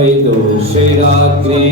विदुषिराग्निं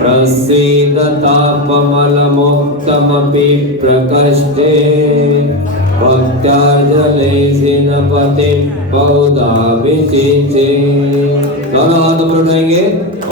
प्रसीदतापमलमुक्तमपि प्रकष्टे भक्त्यार्जलेसिनपतिं बहुधाभिषिचे। दोनों हाथ ऊपर उठाएंगे।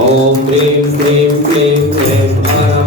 ओम ह्रीं श्रीं क्लीं ह्रीं परम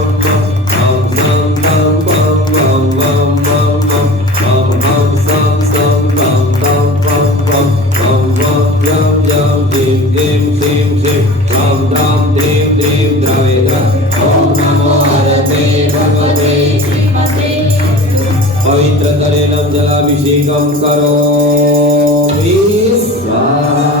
पवित्रतरेणं जलाभिषेकं करोमि स्वाहा।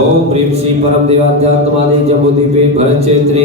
ओम ह्रीं श्री परम देवाध्यात्मादि जम्बूद्वीपे भरत क्षेत्रे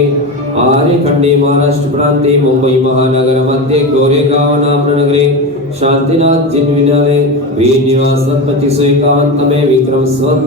आर्यखंडे महाराष्ट्र प्रांते मुंबई महानगर मध्ये गोरेगांव नाम नगरे शांतिनाथ जिन विद्यालय निवास 2551 विक्रम संवत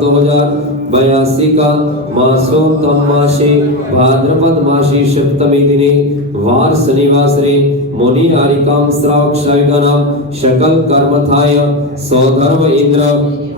2082 का मासोत्तम मासे भाद्रपद मासे सप्तमी दिने वार शनिवासरे मुनि आरिकाम श्रावक शायुगानाम शकल कर्मथाय सौधर्म इंद्र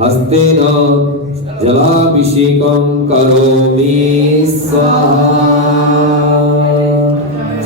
हस्तेन जलाभिषेकं करोमि स्वाहा।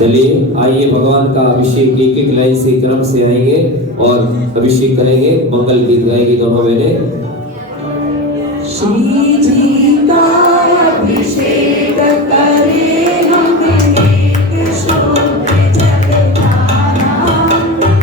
चलिए आइए भगवान का अभिषेक एक एक लाइन से क्रम से आएंगे और अभिषेक करेंगे। मंगल गीत गाएगी दोनों बहनें। श्री जी का अभिषेक करे हम नेक शोध जगदाना,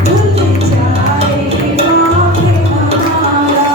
भूल जाएगा हमारा।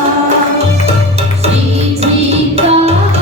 श्री जी का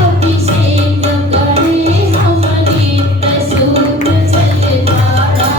अभिषेक करे हम नेक शोध जगदाना,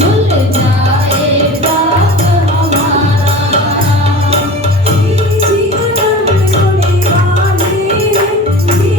भूल जाएगा हमारा। जी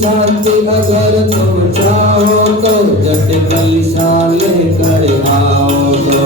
शांति अगर तुम चाहो तो जट कलिशा लेकर आओ तो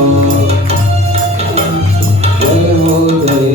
जय हो जय।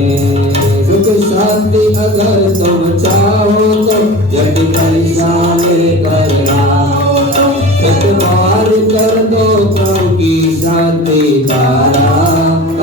सुख शांति अगर तुम चाहो तो जट कलिशा लेकर आओ तो तत्वार कर दो प्रभु की शांति धारा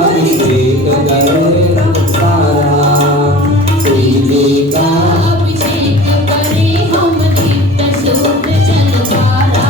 अभिषेक करे सारा श्री जी का अभिषेक करें हम नित्य शुद्ध जलधारा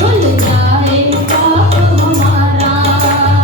धुल जाए पाप हमारा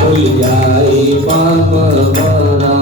भूल जाए पाप हमारा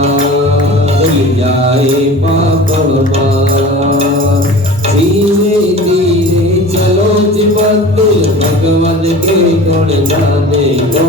भूल जाए पाप हमारा। धीरे धीरे चलो जी मंदिर भगवान के गुण गाने दो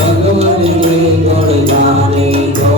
भगवान के गुण गाने दो।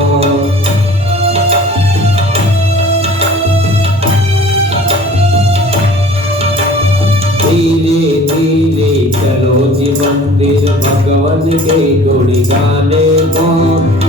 धीरे धीरे चलो जी मंदिर भगवान के गुण गाने को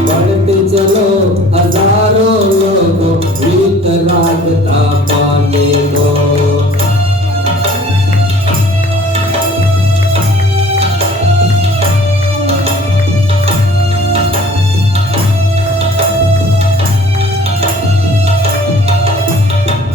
बढ़ते चलो हजारों लोगों वितरागता पाने को।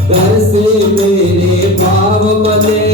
घर से मेरे भाव बने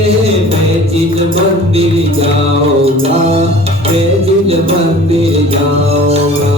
मैं जिन मंदिर जाऊंगा मैं जिन मंदिर जाऊंगा।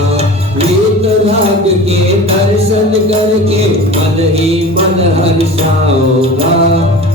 वीतराग के दर्शन करके मन ही मन हर्षाऊंगा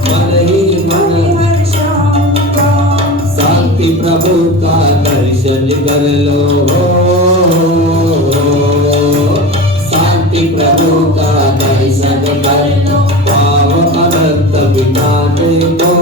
मन ही मन हर्षाऊंगा। शांति प्रभु का दर्शन कर लो शांति प्रभु का दर्शन कर लो पाव अनंत बिताने को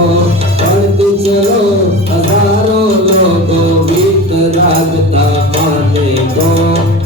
बढ़ते चलो हजारों लोगों वितरागता पाने को।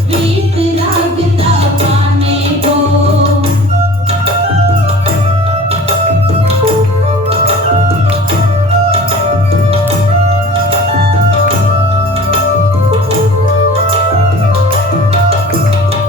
वीतरागता पाने को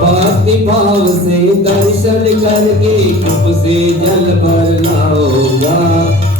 भक्ति भाव से दर्शन करके कुप से जल भर लाऊंगा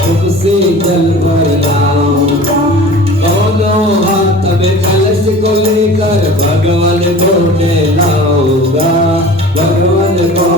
कुप से जल भर लाऊंगा। दोनों हाथ में कलश को लेकर भगवान को लाऊंगा भगवान को।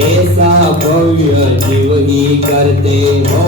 ऐसा भव्य जीव ही करते हो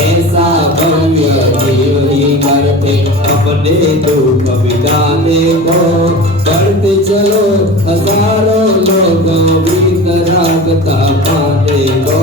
ऐसा भव्य जीव ही करते अपने दुख मिटाने को बढ़ते चलो हजारों लोगों वितरागता पाने को।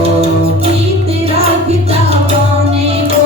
वीतरागता पाने को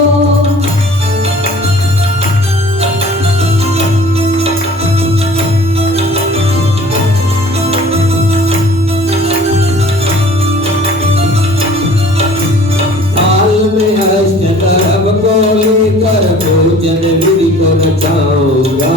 हाल में अष्ट धर्म को लेकर भोजन विधि को रचाऊंगा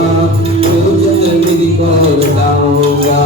भोजन विधि को रचाऊंगा।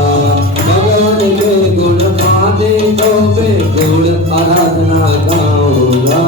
भगवान के गुण पाने को मैं गुण आराधना गाऊंगा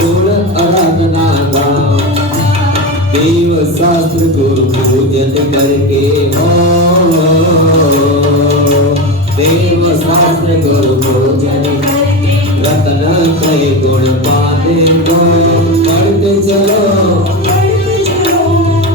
गुण आराधना गाऊंगा। देव शास्त्र गुरु पूजन करके हो देव शास्त्र गुरु पूजन करके रतन कई गुण पाने को बढ़ते चलो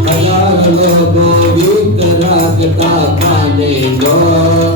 हजार लोगों वितरागता पाने को।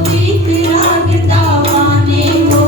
वीतरागता पाने को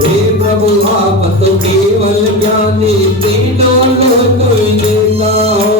हे प्रभु आप तो केवल ज्ञानी तीनों लोक विजेता हो।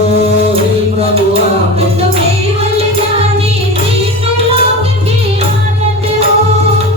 हे प्रभु आप तो केवल ज्ञानी तीनों लोक के आनंद हो।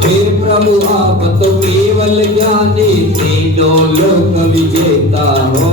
हे प्रभु आप तो केवल ज्ञानी तीनों लोक विजेता हो।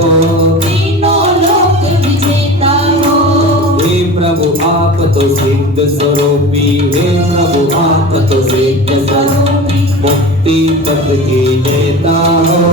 तीनों लोक विजेता हो। हे प्रभु आप तो सिद्ध स्वरूपी हे प्रभु आप तो सिद्ध स्वरूपी मुक्ति पद के नेता हो।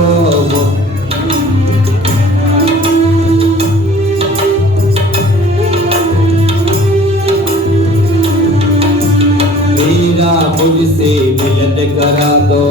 मेरा मुझसे मिलन करा दो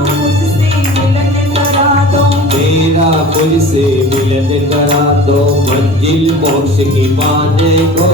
मुझसे मिलन मिलन करा दो मंजिल मोक्ष की पाने को,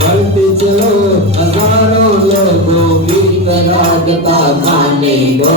करते चलो हजारों लोगों वीतरागता खाने को।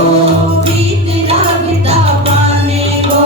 वीतरागता पाने को।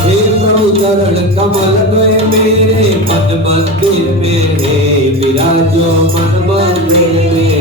हे प्रभु चरण कमल में मेरे मन मंदिर में है विराजो, मन मंदिर में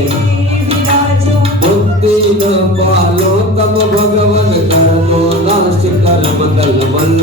विराजो। मुक्ति न पालो तब भगवन कर दो नाश कर्म दलमल,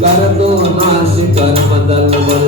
कर दो नाश कर्म दलमल।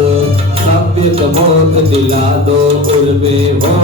सभ्य मोक्ष दिला दो उर्वे हो,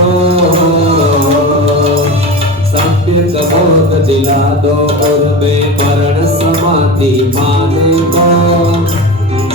सभ्य मोक्ष दिला दो उर्वे मरण समाधि पाने को।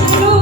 चलो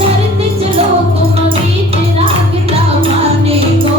करते चलो तुम वीतरागता पाने को।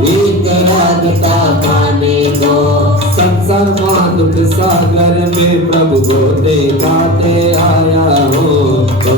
वीतरागता पाने को। संसार दुख सागर में प्रभु को दिखाते आया हो, तो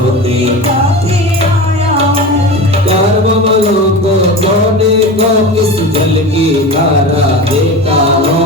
गाते आया हूँ। कर्ममलों को धोने को इस जल की धारा देता हो,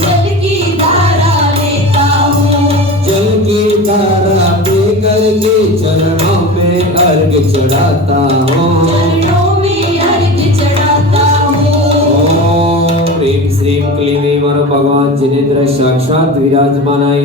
जल की धारा लेता हूँ। जल की धारा दे करके चरणों में अर्घ चढ़ाता हूँ। चरणों में अर्घ चढ़ाता हूँ। ओम ह्रीं श्रीं क्लीं ऐं और भगवान जिनेन्द्र साक्षात विराजमानाय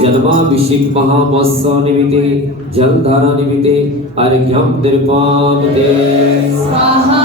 जन्माभिषेक महामहोत्सव निमित्ते जलधारा निमित्ते अर्घ्यं दीपामते। स्वाहा।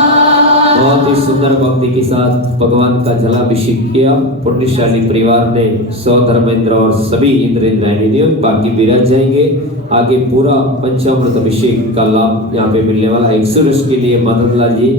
बहुत ही सुंदर भक्ति के साथ भगवान का जलाभिषेक किया पुण्यशाली परिवार ने। 100 धर्मेंद्र और सभी इंद्र इंद्रायणी बाकी विराज जाएंगे। आगे पूरा पंचामृत अभिषेक का लाभ यहाँ पे मिलने वाला है। 100 रस के लिए मदन लाल जी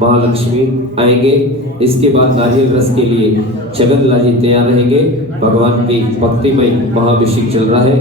महालक्ष्मी आएंगे। इसके बाद नारियल रस के लिए जगन लाल जी तैयार रहेंगे। भगवान की भक्तिमय महाभिषेक चल रहा है।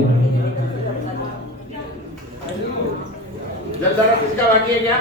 जलधारा किसका बाकी है क्या?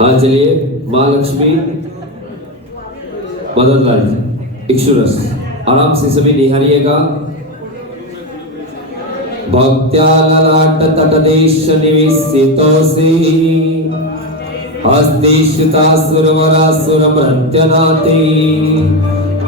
हाँ चलिए महालक्ष्मी मदन लाल जी 100 रस आराम से सभी निहारिएगा। भक्त्या ललाट तटदेश निविसितोऽसि, हस्तेश्रुतासुरवरासुर भृत्यनाते,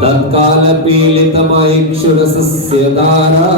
तत्काल पीलितमैक्षुरसस्य धारा,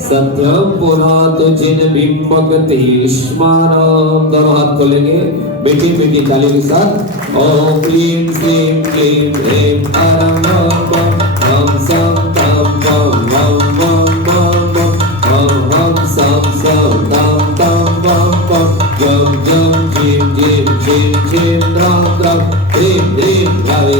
सत्यम पुनातु जिन बिंबकते युष्मानाम। दोनों हाथ खोलेंगे बेटी बेटी ताली के साथ। ओम क्लीं श्रीं क्लीं ऐं परम बम हम सम तम बम बम बम बम बम हम हम सम सम तम तम बम बम जम जम झिम झिम झिम झिम द्रम द्रम ह्रीं ह्रीं द्रवे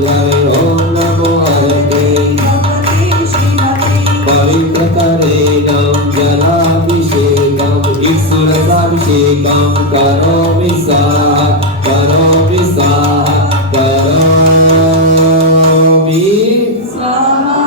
द्रवे ओम नमो हरते। पवित्र करेणं जलाभिषेकं ईश्वरसाभिषेकं करोमि स्वाहा करोमि स्वाहा करोमि स्वाहा।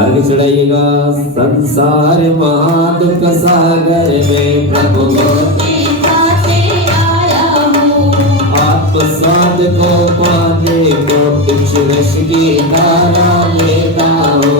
आगे चढ़ाइएगा। संसार महादुख सागर में प्रभु को दिखाते आया हूँ। आत्मसाद को पाने को कुछ रस की धारा लेता हो।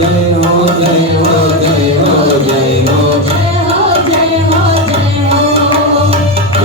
जय हो जय हो जय हो जय हो जय हो जय हो जय हो।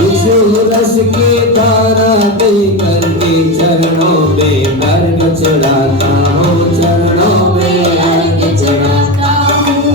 यीशु रस की धारा दे करके चरणों में अर्घ चढ़ाता हूँ, चरणों में अर्घ चढ़ाता हूँ।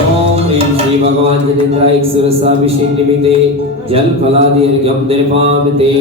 ओम ह्रीं श्री भगवान जिनेन्द्र 100 रसाभिषेक निमित्ते जल फलादि अर्घ्यं दीपामते।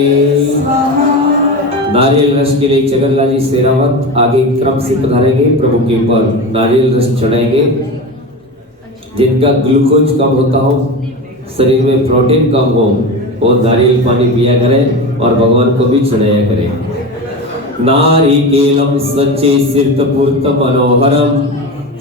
नारियल रस के लिए जगन्नाथ जी शेरावत आगे क्रम से पधारेंगे। प्रभु के ऊपर नारियल रस चढ़ाएंगे। जिनका ग्लूकोज कम होता हो, शरीर में प्रोटीन कम हो, वो नारियल पानी पिया करें और भगवान को भी चढ़ाया करें। नारिकेलम सच्चे सिद्धपूर्त मनोहरम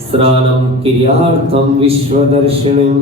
स्नानम क्रियार्थम विश्वदर्शनम।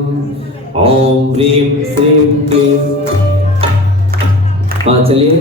ओम ह्रीं श्रीं क्लीं। हाँ चलिए।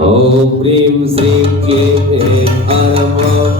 ओम ह्रीं श्रीं क्लीं ऐं परम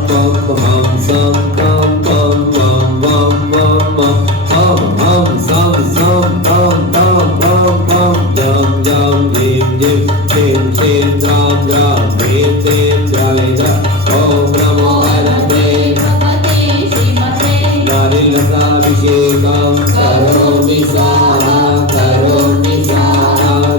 बम हम सम तम बम बम बम बम बम हम हम सम सम तम तम बम बम जम जम झिम झिम झिम झिम द्राम द्राम ह्रीं श्रीं द्रावे द्रा। ओम नमो हरते भगवते श्रीमते नारियल रसाभिषेकं करोमि स्वाहा करोमि स्वाहा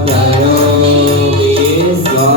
करोमि स्वाहा।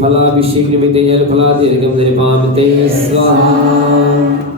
फलाभिषेक निमित्ते जल फलादीर्घम निर्मामते स्वाहा।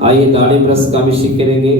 आइए दाढ़ी रस का अभिषेक करेंगे।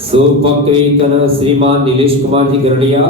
सुपक्वीकन श्रीमान नीलेश कुमार जी गरडिया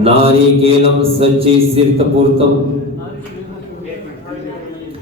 नारिकेलम सच्ची सिरतपूर्तम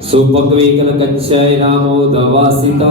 सुपक्वीकन कच्चाय रामोदवासिता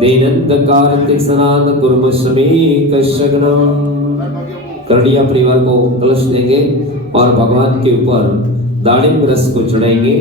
देनंद कार्तिक सनाद कुर्म श्रमेक शगनम। करड़िया परिवार को कलश देंगे और भगवान के ऊपर दाड़िम रस को चढ़ाएंगे।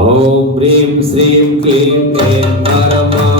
ओम ह्रीं श्रीं क्लीं ऐं परमं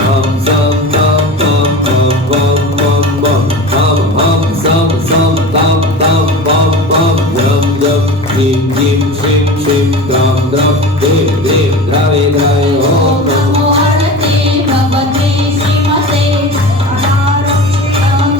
हम सम तम तम बम बम बम हम हम सम सम तम तम बम बम ग्रम ग्रम ह्रीं ह्रीं श्रीं श्रीं ग्रम ग्रम देव देव द्रावे द्रावे ओम नमो आरते भगवते श्रीमते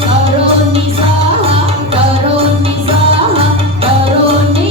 करोमि स्वाहा करोमि स्वाहा करोमि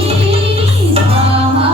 स्वाहा।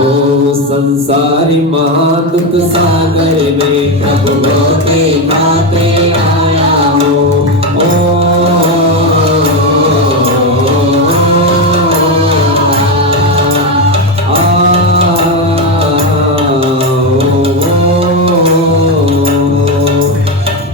ओ संसारी महादुख सागर में प्रभु होते गाते आया हो।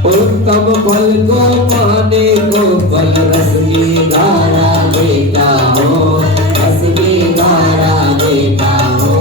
उत्तम फल को पाने को फल रस की धारा देता हो, रस की धारा देता हो।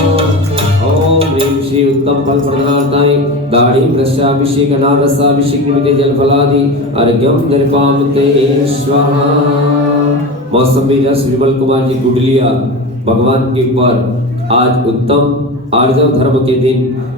ओम ह्रीं श्री उत्तम फल प्रदाताय दाढ़ी रसाभिषेक अनारसाभिषेक निमित्ते जल फलादि अर्घ्यम निर्पामते स्वाहा। मौसमी रस विमल कुमार जी गुडलिया भगवान के ऊपर आज उत्तम आर्जव धर्म के दिन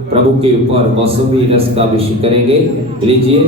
प्रभु के ऊपर मौसमी रस का अभिषेक करेंगे। लीजिए।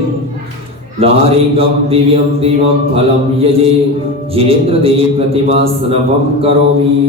नारिंगम दिव्यम दिवम फलम यजे जिनेन्द्र देव प्रतिमा स्नपम करोमि।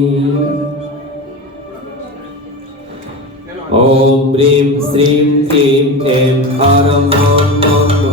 ओम ह्रीं श्रीं क्लीं ऐं परमं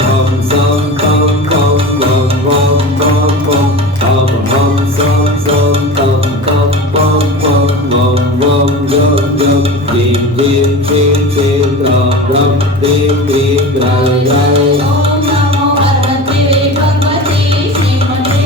हम सम तम तम बम बम बम हम हम सम सम तम तम बम बम बम बम जप जप क्लीं क्लीं श्रीं श्रीं ग्राम ग्राम देव देव ग्राय ग्राय। ओम नमो आरते भगवते श्रीमते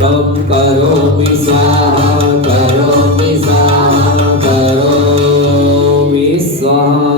कम करोमि स्वाहा करोमि स्वाहा करोमि स्वाहा।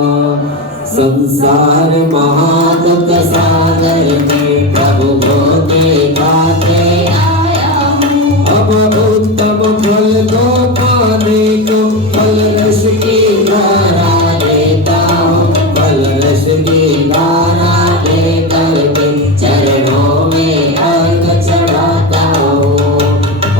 संसार महादुख सागर में प्रभु होते गाते आया हूँ। अब उत्तम फल को पाने को फल रस की धारा देता हूँ, फल रस की धारा दे करके चरणों में अर्घ चढ़ाता हूँ।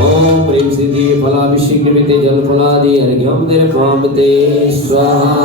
ओम ह्रीं सिद्धि फलाभिषेक निमित्ते जल फलादि अर्घ्यम निर्पामते स्वाहा।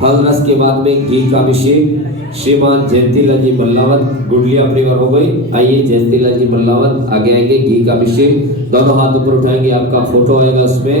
फल रस के बाद में घी का अभिषेक श्रीमान जयंतीलाल जी मल्लावत गुडलिया परिवार हो गई। आइए जयंतीलाल जी मल्लावत आगे आएंगे। घी का अभिषेक दोनों हाथ ऊपर उठाएंगे, आपका फोटो आएगा उसमें।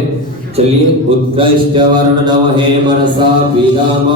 चलिए। उत्कृष्ट वर्ण नव हे मनसा पीदाम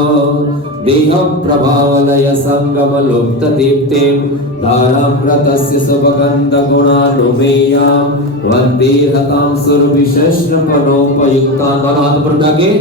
देहम प्रभावलय संगम लुप्त दीप्तिम धारम रतस्य सुभगंध गुणानुमेयाम वंदे हताम सुरभिशस्त्र पनोपयुक्तां। दोनों हाथ ऊपर उठाके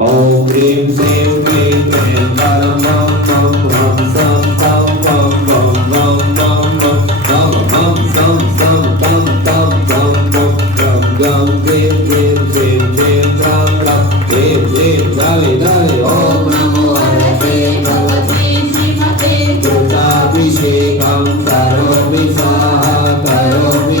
ओम ह्रीं श्रीं क्लीं ऐं परमं हम सम तम बम बम बम बम बम हम सम सम तम तम बम बम गम गम देव देव श्रीं श्रीं ग्राम ग्राम देव देव दाले दाले। ओम नमो आरते भगवते श्रीमते कृताभिषेकं करोमि स्वाहा करोमि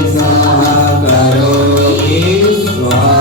स्वाहा करोमि स्वाहा।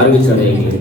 अर्घ चढ़ेंगे।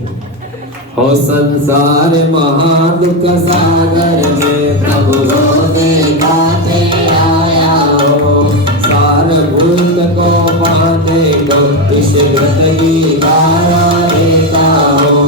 हो संसार महादुख सागर में प्रभु होते गाते आया हो। सारभूत को पाने को इस व्रत की धारा देता हो।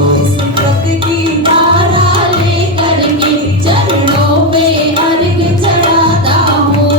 व्रत की धारा लेकर के चरणों में अर्घ चढ़ाता हूँ।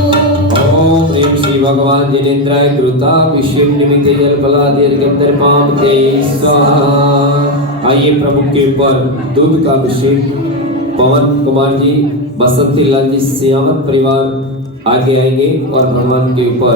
ओम ह्रीं श्री भगवान जिनेन्द्राय कृताभिषेक निमित्ते जल फलादि अर्घ्यम निर्पामते स्वाहा। आइए प्रभु के ऊपर दूध का अभिषेक पवन कुमार जी बसंती लाल जी सियामत परिवार आगे आएंगे और भगवान के ऊपर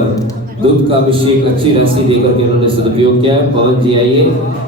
दूध का अभिषेक अच्छी राशि देकर के उन्होंने सदुपयोग किया है। पवन जी आइए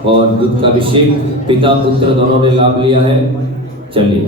और दूध का अभिषेक पिता पुत्र दोनों ने लाभ लिया है। चलिए।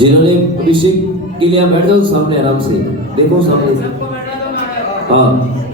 जिन्होंने अभिषेक के लिए बैठ जाओ सामने आराम से, देखो सामने से, हाँ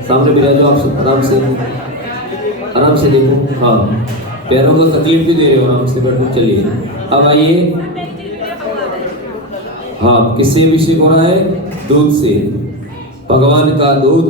सामने बिराज जाओ आप आराम से देखो, हाँ पैरों को तकलीफ भी दे रहे हो, आराम से बैठो। चलिए अब आइए, हाँ किससे अभिषेक हो रहा है? दूध से। भगवान का दूध,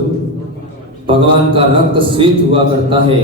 भगवान का रक्त श्वेत हुआ करता है।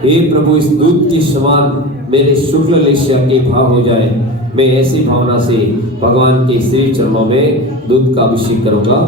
हे प्रभु, इस दूध के समान मेरे शुक्ल लेशिया के भाव हो जाए। मैं ऐसी भावना से भगवान के श्री चरणों में दूध का अभिषेक करूंगा।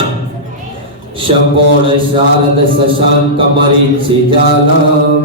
शपोण शारद शशांक मरीचिजालम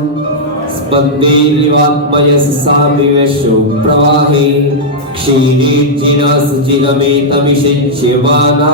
स्पंदेरिवात्मयस सामिवेशो प्रवाहे क्षीरेर्जिनस जिनमेतमिषिच्यमाना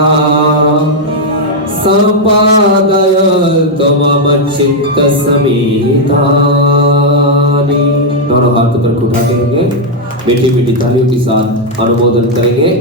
संपादय त्वमम चित्त समेतानि। दोनों हाथ ऊपर उठा के रखेंगे, मीठी मीठी तालियों के साथ अनुमोदन करेंगे।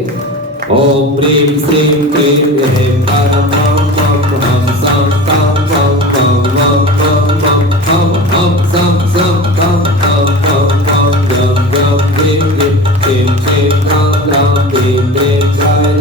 ओम ह्रीं श्रीं क्लीं ह्रीं परम हम सम तम पम पम पम पम पम हम सम सम तम पम पम पम जम जम ह्रीं क्लीं क्लीं राम राम ह्रीं क्लीं जय।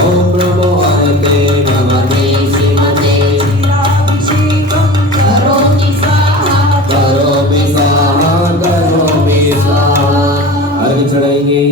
ओम नमो हरते नमते श्रीमते करोमि स्वाहा करोमि स्वाहा करोमि स्वाहा। अर्घ्य चढ़ाएंगे।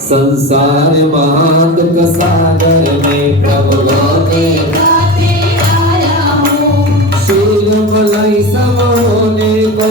संसार महादुख सागर में प्रभु गाते गाते आया हूँ। शील मलाई सम होने को,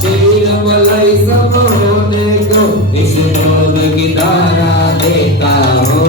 शील मलाई सम होने को इस दूध की धारा देता हो,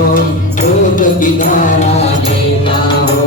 दूध की धारा देता हो,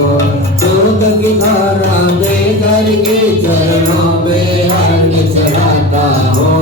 दूध की धारा दे करके चरणों में अर्घ्य चढ़ाता हो।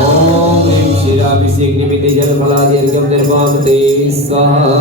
ओम क्षीराभिषेक निमित्ते जल फलादि अर्घ्यम निर्वापते स्वाहा।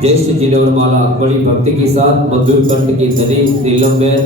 ज्येष्ठ जिनेवर माला बड़ी भक्ति के साथ मधुर कंठ की धनी नीलम बहन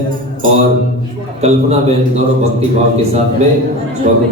और कल्पना बहन दोनों भक्ति भाव के साथ में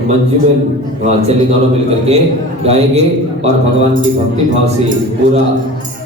मंजू में, हाँ चलिए दोनों मिलकर के गाएंगे और भगवान की भक्ति भाव से पूरा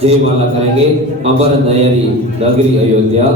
जय माला करेंगे। अमर दयारी नगरी अयोध्या,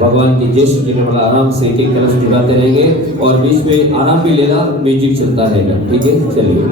भगवान की जय श्री माला आराम से एक एक कलश जुड़ाते रहेंगे और बीच में आराम भी लेना, म्यूजिक चलता रहेगा, ठीक है। चलिए।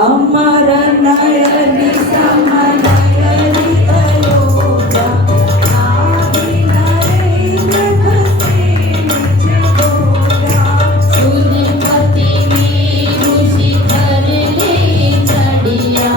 अमर नयनी समनयनी अयोध्या आदि नरेंद्र बसे निज गोरा। सुरपति में ऋषि धर ले चढ़िया,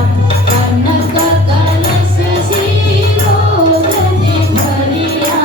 कनक कलश शिरोधन भरिया।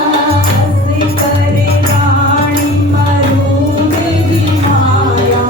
हंसी करे रानी मरु में विमाया,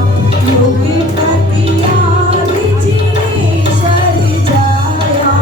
योगी पति आदि जिनेश्वर जाया।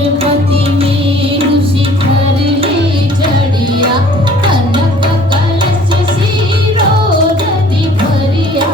सुरपति में ऋषिखर ले चढ़िया कनक कलश शिरोधति भरिया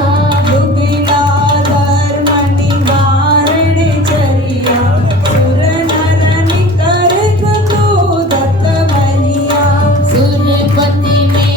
दुबिला धर्मनि धारण चरिया सुर नर निकर कतो दत्त बलिया सुरपति में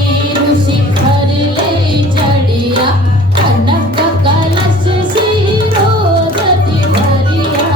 ऋषिखर ले चढ़िया कनक कलश शिरोधति भरिया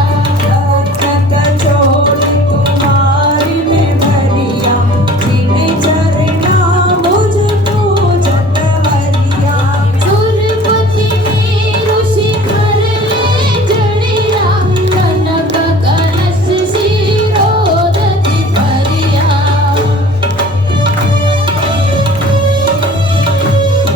रक्षक चोली तुम्हारी में भरिया जिन्हें चरना मुझको जत भरिया सुरपति में ऋषिखर ले चढ़िया कनक कलश शिरोधति भरिया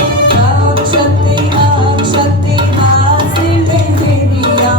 अक्षते अक्षते हासिल गिरिया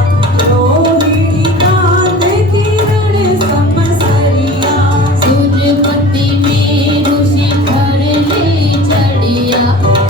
रोहिणी नाद किरण समसरिया सुरपति में ऋषिखर ले चढ़िया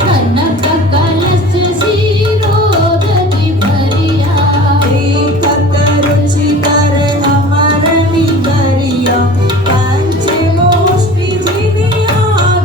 कनक कलश शिरोधति भरिया देखत रुचिकर अमर निगरिया पंचमोष्टि जिनिया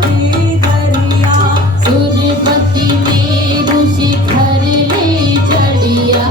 दे धरिया सुरपति में ऋषिखर ले चढ़िया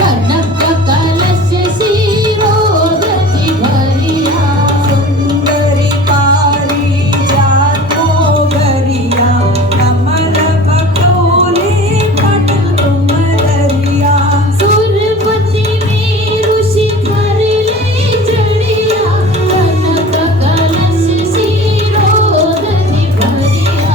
कनक कलश शिरोधति भरिया सुंदरी पारी जातो गरिया कमल पटोले पटल तुम दरिया सुरपति में ऋषिखर ले चढ़िया कनक कलश शिरोधति भरिया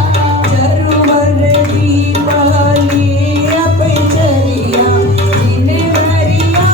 चरुवर दीपली अपचरिया जिन्हें भरिया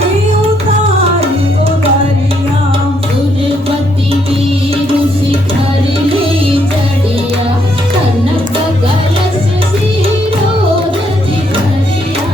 भी उतारी उतारिया सुरपति में ऋषिखर ले चढ़िया कनक कलश शिरोधति भरिया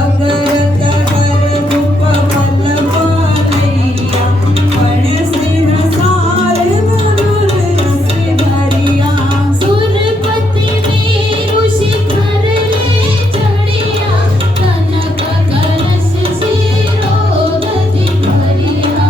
अगर तगर रूप मल पालैया पण सिंह सार मरुल रस भरिया सुरपति में ऋषिखर ले चढ़िया कनक कलश शिरोधति भरिया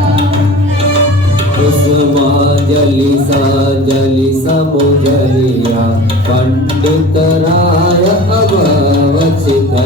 कुसुमांजलि सांजलि समुजलिया पंडित राय अभवचितलिया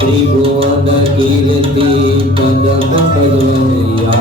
त्रिभुवन कीर्ति पद पटजरिया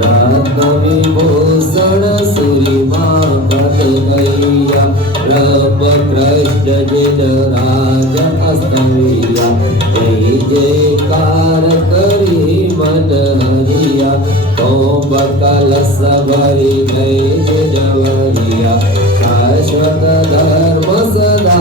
रत्न विभूषण सूलिमा पद गैया रब कृष्ण जिन राज अस्तमिया जय जयकार करी मन हरिया तो बकलस भरी गई जनवरिया शाश्वत धर्म सदा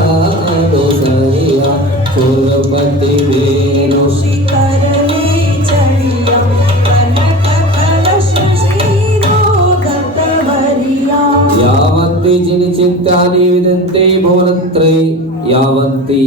अनुसरिया सुरपति में शिखर ले चढ़िया कनक कलश शिरोधत भरिया यावन्ति जिन चित्तानि विदन्ते भुवनत्रये यावन्ति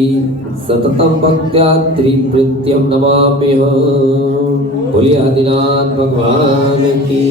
सततं भक्त्या त्रिप्रीत्यं नमाम्यहम् बोलिए आदिनाथ भगवान की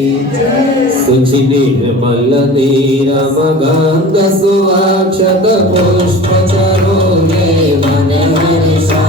सुचि निर्मल नीरव गंध सुअक्षत पुष्प चरोगे मन हर्षा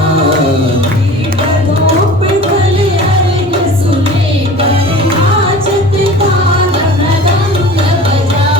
धूप भले अर्घ सुने कर नाचत ताल मृदंग बजा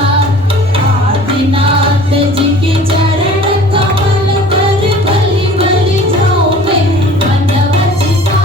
आदिनाथ जी के चरण कमल कर बलि बलि जाऊं मैं मनवचिता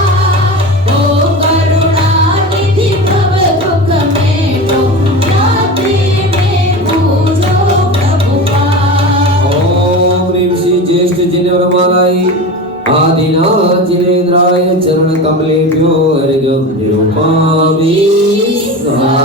ओ करुणा निधि भव दुख में तो रात्रि में पूजो प्रभु पार ओम ह्रीं श्री ज्येष्ठ जिनेन्द्रमालाय आदिनाथ जिनेन्द्राय चरण कमलेभ्यो अर्घ्यं निरूपयामि स्वाहा।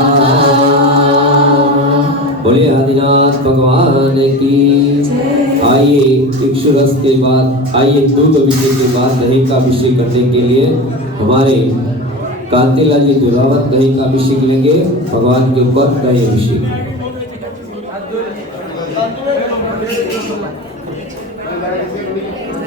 बोले आदिनाथ भगवान की। आइए इक्षुरस के बाद आइए दूध अभिषेक के बाद दही का अभिषेक करने के लिए हमारे कांतिलाल जी दुरावत दही का अभिषेक लेंगे भगवान के ऊपर दही अभिषेक।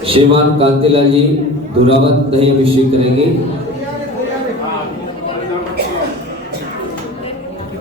श्रीमान कांतिलाल जी दुरावत दही अभिषेक करेंगे।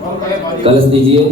कलश दीजिए।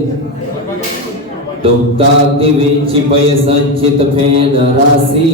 दुग्धाग्नि विचिपय संचित फेन राशि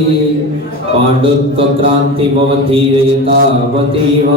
पांडुत्व क्रांति भवतीरयतावतीव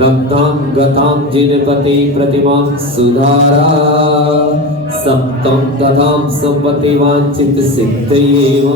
दत्तां गतां जिनपति प्रतिमां सुधारा सप्तं दधां संपत्ति वांछित सिद्धयेव।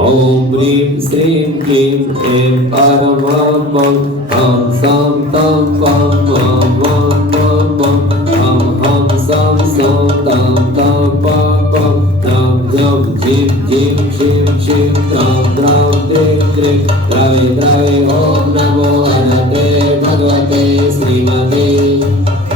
ओम ह्रीं श्रीं क्लीं ऐं परमात्मा हम सां तं पं मं मं मं मं हम हम सां सं तं तं पं पं तं जं जीं जीं शिं शिं त्रां त्रां द्रीं द्रीं द्रावे द्रावे ओम नमो हरते भगवते श्रीमते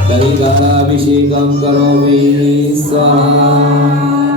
दहिताभिषेकं करोमि स्वाहा।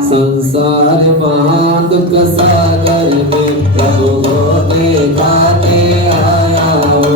संसार महादुख सागर में प्रभु होते खाते आया हो।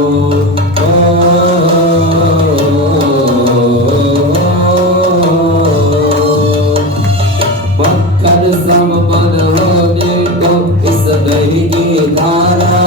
मक्खन सम मन होने को इस दही की धारा,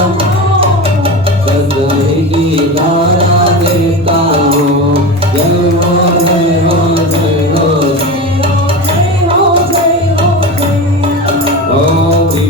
इस दही की धारा देता हूँ। जय हो जय हो जय हो।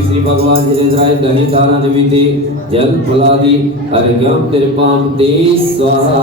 श्री भगवान जिनेन्द्राय दही धारा निमित्ते जल फलादि अर्घ्यम तिरपाम ते स्वाहा।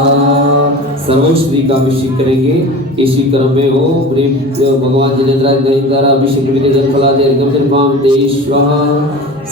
सर्वश्री का अभिषेक करेंगे। इसी क्रम में ओम ह्रीं भगवान जिनेन्द्राय दही धारा अभिषेक निमित्ते जल फलादि अर्घ्यम तिरपाम ते स्वाहा।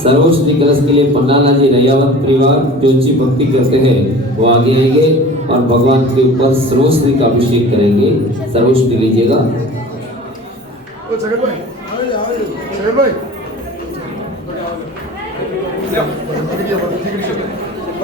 सर्वश्री कलश के लिए पन्नाला जी रैयावत परिवार जो अच्छी भक्ति करते हैं वो आगे आएंगे और भगवान के ऊपर सर्वश्री का अभिषेक करेंगे। सर्वश्री लीजिएगा।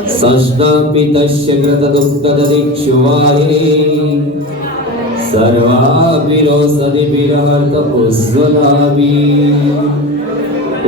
संस्नापितस्य घृतदुग्धदधिक्षुवाहिनी सर्वाभिरोषधि विरहर्त उज्ज्वलाभि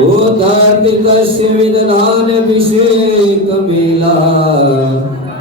उदार्तितस्य विदधानाभिषेकमेला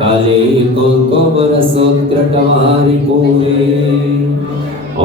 काले कुङ्कुमरसोत्कटवारिपूरे।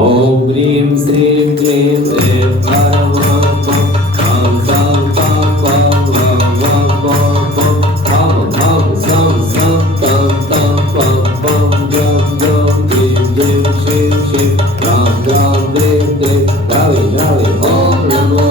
ओम ह्रीं श्रीं क्लीं ऐं परमात्मा हम सां तं पं मं मं मं मं हम हम सं सं तं तं पं पं जं जं जीं जीं शिं शिं त्रां त्रां द्रीं द्रीं द्रावे द्रावे ओम नमो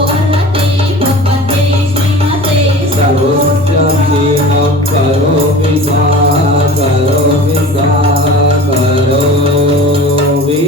भगवते श्रीमते सर्वस्याभिषेकं करोमि स्वाहा करोमि स्वाहा करोमि।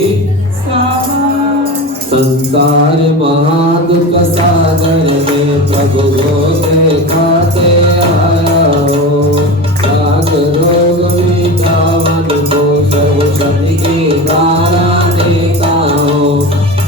संसार महादुख सागर में प्रभु होते खाते आया हो। राग रोग विद्यावन को सर्वशक्ति की धारा देता हो।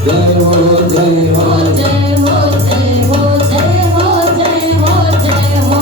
जय हो जय हो जय हो जय हो जय हो जय हो जय हो।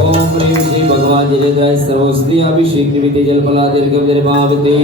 ओम ह्रीं श्री भगवान जिनेन्द्राय सर्वश्री अभिषेक निमित्ते जल फलादि अर्घ्यम तिरपामते।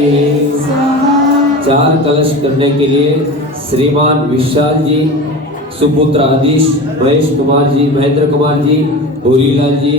चार कलश करने के लिए श्रीमान विशाल जी, सुपुत्र आदिश, महेश कुमार जी, महेंद्र कुमार जी, भूरीलाल जी,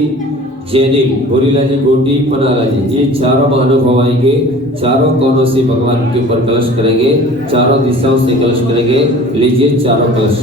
जैनिक, भूरीलाल जी, गोटी, पनाला जी, ये चारों महानुभाव आएंगे। चारों कोनों से भगवान के ऊपर कलश करेंगे। चारों दिशाओं से कलश करेंगे। लीजिए चारों कलश।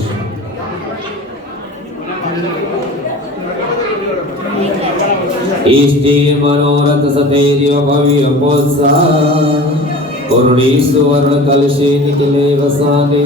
इष्टे मनोरथ सतेर्य भव्य पोत्साह पूर्णी सुवर्ण कलशे निकले वसाने।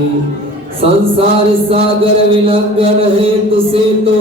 संसार सागर विलंघन हेतु से तो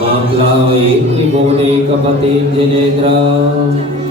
मामलावे त्रिभुवने कपति जिनेन्द्र।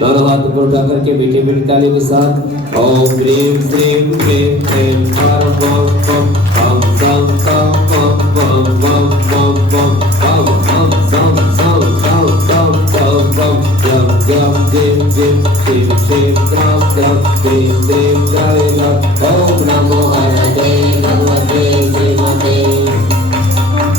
दोनों हाथ ऊपर उठा करके मीठी मीठी ताली के साथ ओम ह्रीं श्रीं क्लीं ऐं परमात्मा हम सां तं पं मं मं मं मं हम हम सां सां तं तं पं पं जं जं जीं जीं शिं शिं त्रां त्रां द्रीं द्रीं द्रावे द्रावे ओम नमो हरते भगवते श्रीमते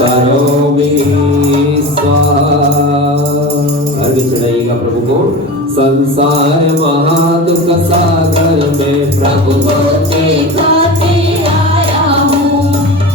करोमि स्वाहा। अर्घ्य चढ़ाइएगा प्रभु को। संसार महादुख सागर में प्रभु होते खाते आया हूँ।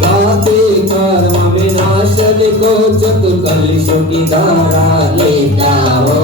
गाते कर्म विनाशन को चतु कलशों की धारा लेता हो।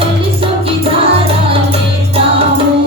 कलशों की धारा लेता हूँ।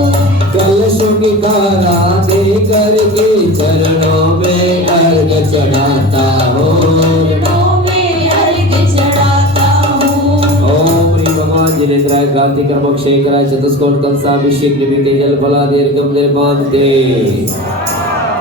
कलशों की धारा दे करके चरणों में अर्घ्य चढ़ाता हो। चरणों में अर्घ्य चढ़ाता हूँ। ओम ह्रीं भगवान जिनेन्द्राय कार्तिक कर्मक शेखराय चतुष्कोट कंसाभिषेक निमित्ते जल फला दीर्घम निर्माण दे।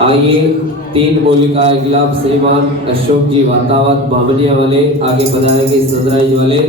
आइए 3 मूलिका गुलाब श्रीमान अशोक जी वातावत बामनिया वाले आगे बढ़ाएंगे। सनराइज वाले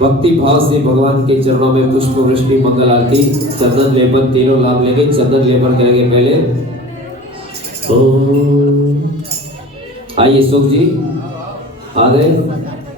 भक्ति भाव से भगवान के चरणों में पुष्प वृष्टि मंगल आरती चंदन लेपन तीनों लाभ लेंगे। चंदन लेपन करेंगे पहले। आइए सुख जी आ गए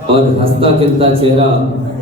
और हंसता खिलता चेहरा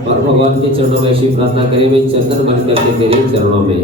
और भगवान के चरणों में ऐसी प्रार्थना करें। मैं चंदन बन करके तेरे चरणों में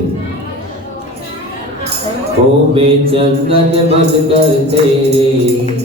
ओ मैं चंदन बन कर तेरे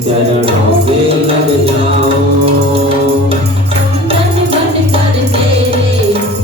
चरणों से लग जाऊं। चंदन बनकर तेरे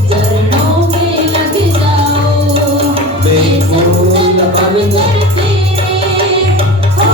चरणों में लग जाओ। मैं फूल बनकर तेरे हो,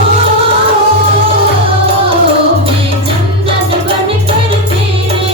मैं चंदन बनकर तेरे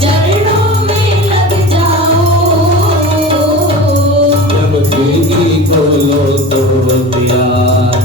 चरणों में लग जाओ। जब खिड़की खोलो तो तेरा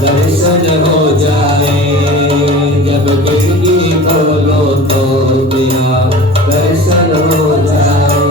दर्शन हो जाए। जब खिड़की खोलो तो तेरा दर्शन हो जाए।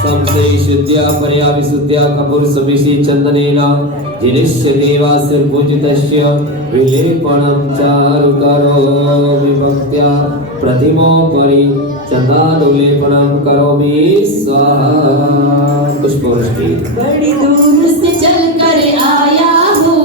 संशय शुद्ध्या पर्या विशुद्ध्या कपूर समिषि चंदनेन जिनिष्य देवास्य पूजितस्य विलेपनं चारु करोमि भक्त्या प्रतिमोपरि चंदनोलेपनं करोमि स्वाहा। पुष्पवृष्टि। बड़ी दूर से चलकर आया हूँ,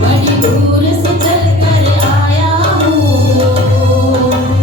बड़ी दूर से चलकर आया हूँ।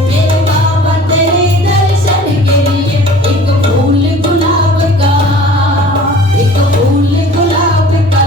मेरे बाबा तेरे दर्शन के लिए एक फूल गुलाब का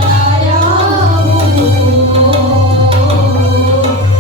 लाया हूँ।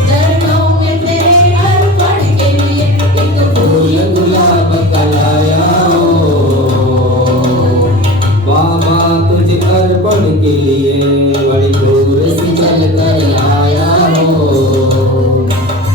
चरणों में तेरे अर्पण के लिए एक फूल गुलाब का लाया बाबा तुझे अर्पण के लिए बड़ी दूर से चल कर आया हो।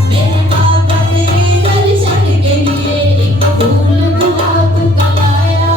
मेरे बाबा तेरे दर्शन के लिए एक फूल गुलाब का लाया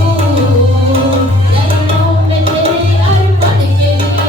हूँ। चरणों में तेरे अर्पण के लिए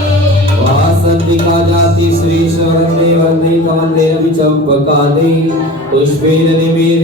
वासंतिका जाति श्री शरण्ये वंदे कमंदे रवि चंपकादे पुष्पेन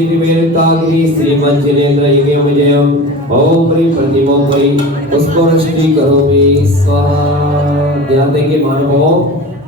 निमेर ताग्री श्रीमन् जिनेन्द्र युगे विजयम ओम ह्रीं प्रतिमोपरि पुष्पवृष्टि करोमि स्वाहा। ध्यान देंगे मानवों,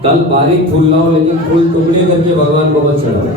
कल बारीक फूल लाओ लेकिन फूल टुकड़े करके भगवान को मत चढ़ाओ।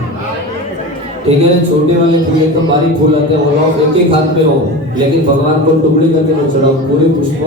ठीक है, छोटे वाले फूल तो बारीक फूल आते हैं वो लाओ, एक एक हाथ में हो, लेकिन भगवान को टुकड़े करके मत चढ़ाओ, पूरे पुष्प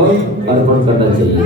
अर्पण करना चाहिए।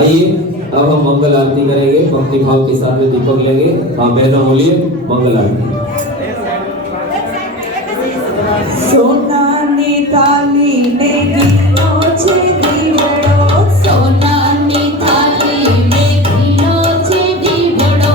आइए अब हम मंगल आरती करेंगे। भक्ति भाव के साथ में दीपक लेंगे। हाँ बहनों बोलिए मंगल आरती। सोनानी ताली ने गीनो छे दीवड़ो। सोनानी थाली में घीनो छे दीवड़ो।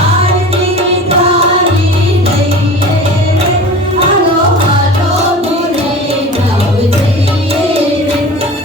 आरती थाली लઈએ रे, हालो हालो गोरे जाव जઈએ रे,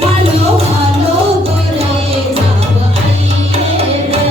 हालो हालो गोरे जाव आइए रे।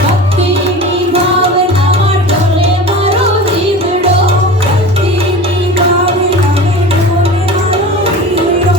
भक्तिनी भावना डोले मारो हीवड़ो। भक्तिनी भावना में डोले मारो हीवड़ो।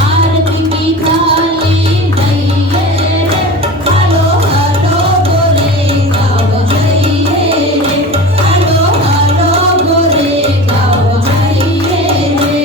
आरती की थाली लઈએ रे, हालो हालो गोरे गाव जઈએ रे, हालो हालो गोरे गाव आइए रे।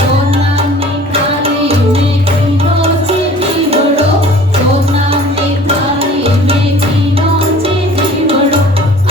सोनानी थाली में घीनो छे दीवड़ो। सोनानी थाली में घीनो छे दीवड़ो।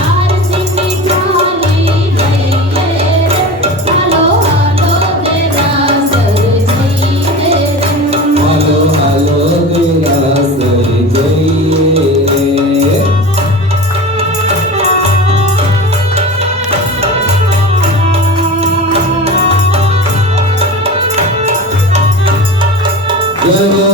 आरती की थाली लઈએ रे, हालो हालो तेरा सर जઈએ रे। हालो हालो तेरा सर जइए रे।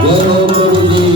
जय हो प्रभु जी।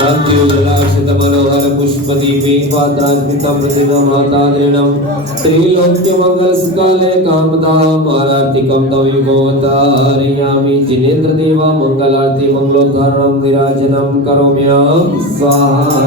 भक्तियुगलाक्षित मनोहर पुष्पदीपे पात्रार्पितं प्रतिमं मातादृणं त्रैलोक्यमङ्गलसकाले कामदाम् आरार्तिकं तव युगोत्तारयामि। जिनेन्द्र देवा मंगलारती मंगलोद्धारणं विराजनं करोम्यहं स्वाहा।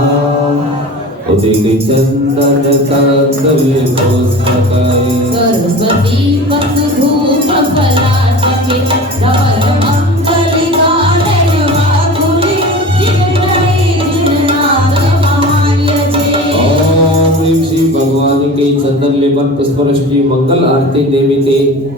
उदित चंदन कंदल पुष्पकै सरस्वती पथ धूप फला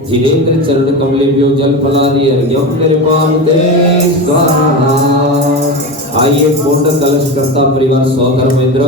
जिनेन्द्र चरण कमलेभ्यो जल फलादि अर्घ्यम कृपामते स्वाहा। आइए पूर्ण कलश करता परिवार सौधर्मेंद्र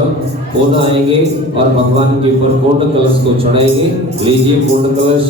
पुनः आएंगे और भगवान के ऊपर पूर्ण कलश को चढ़ाएंगे। लीजिए पूर्ण कलश।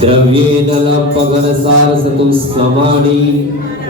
द्रव्येन लपगनसार सतु समाणि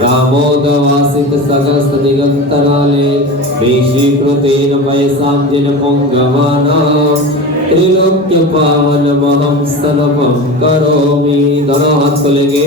रामोदवासित सकस्त दिगंतराले देशीकृतेन पयसां जिन पुंगवानां त्रिलोक्य पावनमहं सनपं करोमि। दोनों हाथ खोलेंगे।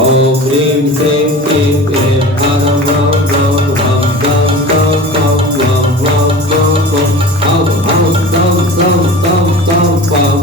ओम ह्रीं श्रीं क्लीं क्लीं परं ब्रह्म ब्रह्म ब्रह्म ब्रह्म ब्रह्म ब्रह्म ब्रह्म ब्रह्म ब्रह्म ब्रह्म ब्रह्म ब्रह्म ब्रह्म ब्रह्म ब्रह्म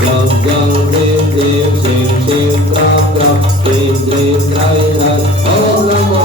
ब्रह्म जल देव देव शिव शिव ग्राम ग्राम देव देव त्राय त्राय। ओम नमो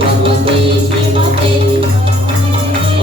भगवते श्रीमते।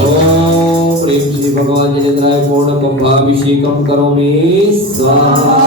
ओम ह्रीं श्री भगवान जिनेन्द्राय पूर्ण कुंभाभिषेकम करोमि स्वाहा।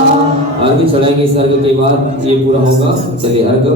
अर्घ चढ़ाएंगे। सर्ग के बाद ये पूरा होगा। चलिए अर्घ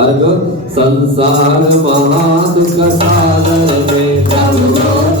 अर्घ। संसार महादुख सागर में प्रभु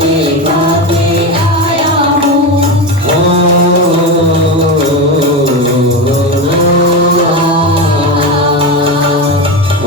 के गाते आया हूँ।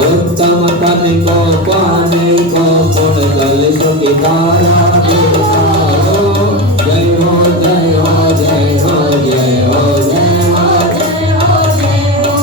उत्तम तन को पाने को पुण्य कलश की धारा देता हो। जय हो जय हो जय हो जय हो जय हो जय हो जय हो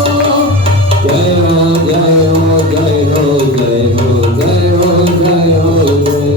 जय हो जय हो जय हो जय हो जय हो जय।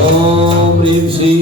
ओम ह्रीं श्री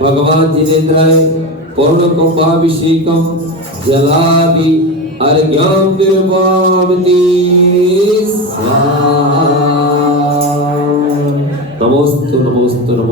भगवान जिनेन्द्राय पूर्ण कुंभाभिषेकम जलादि अर्घ्यम कृपामति स्वाहा। नमोस्तु नमोस्तु नमोस्तु।